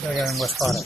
Pegar água fora.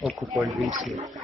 Ocupou o vício.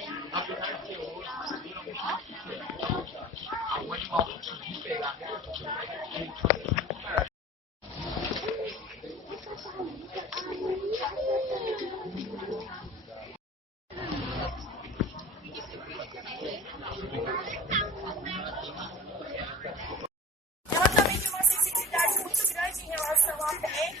Ela também tem uma sensibilidade muito grande em relação à pele.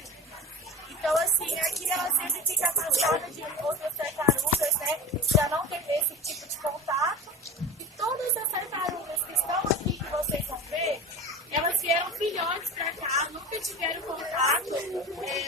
Então, assim, aqui ela sempre fica afastada de outras tartarugas, né? Já não tem esse tipo de contato. E todas as tartarugas que estão aqui, que vocês vão ver, elas vieram filhotes para cá, nunca tiveram contato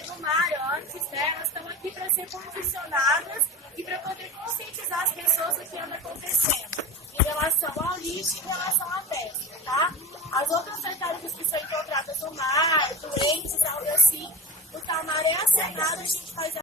no mar antes, né? Elas estão aqui para ser condicionadas e para poder conscientizar as pessoas do que anda acontecendo em relação ao lixo e em relação à pesca, tá? As outras tartarugas que são encontradas no mar, doentes, algo assim, o tamar é acenado, a gente faz a...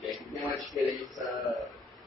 E aqui tem uma diferença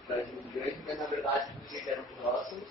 muito grande, mas na verdade eles eram próximos,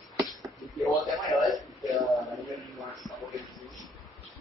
ou até maiores, porque a número de mortes acabou reduzindo,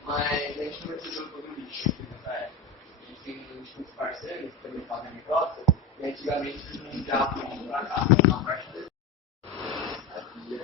mas a gente não recebeu todo o lixo nessa época. A gente tem muitos parceiros que também fazem micrófono, e antigamente eles não enviavam para cá, na parte deles. Aqui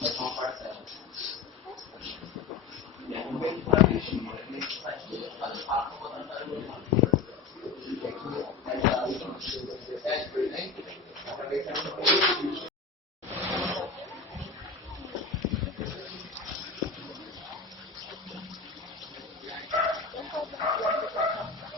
é só uma parcela. E é um meio para lixo, mas a gente faz tudo, faz papo com a tartaruga. E aqui, essa última 17, por exemplo, acabei saindo um pouco de lixo.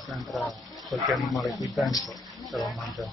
Se entra qualche animale qui dentro, se lo mangia.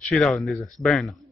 Shiraon dices, bueno.